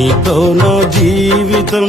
నీతో నా జీవితం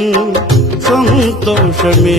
సంతోషమే,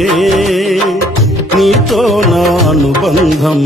నీతో నా అనుబంధం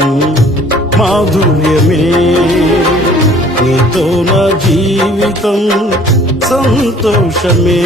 మాధుర్యమే. నీతో నా జీవితం సంతోషమే,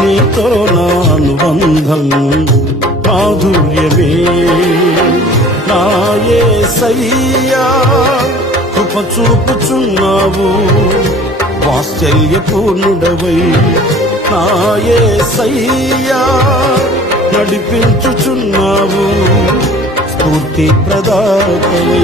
నీతో నా అనుబంధం మాధుర్యమే. నా యేసయ్యా కృప చూపుచున్నావు, వాత్సల్యపూర్ణుడవై. నా యేసయ్యా నడిపించుచున్నావు, స్ఫూర్తి ప్రదాతవై.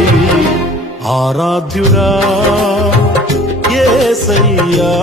ఆరాధ్యుడా యేసయ్యా,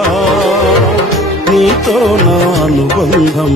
నీతో నా అనుబంధం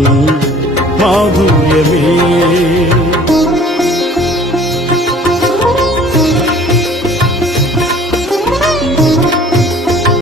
మాధుర్యమే.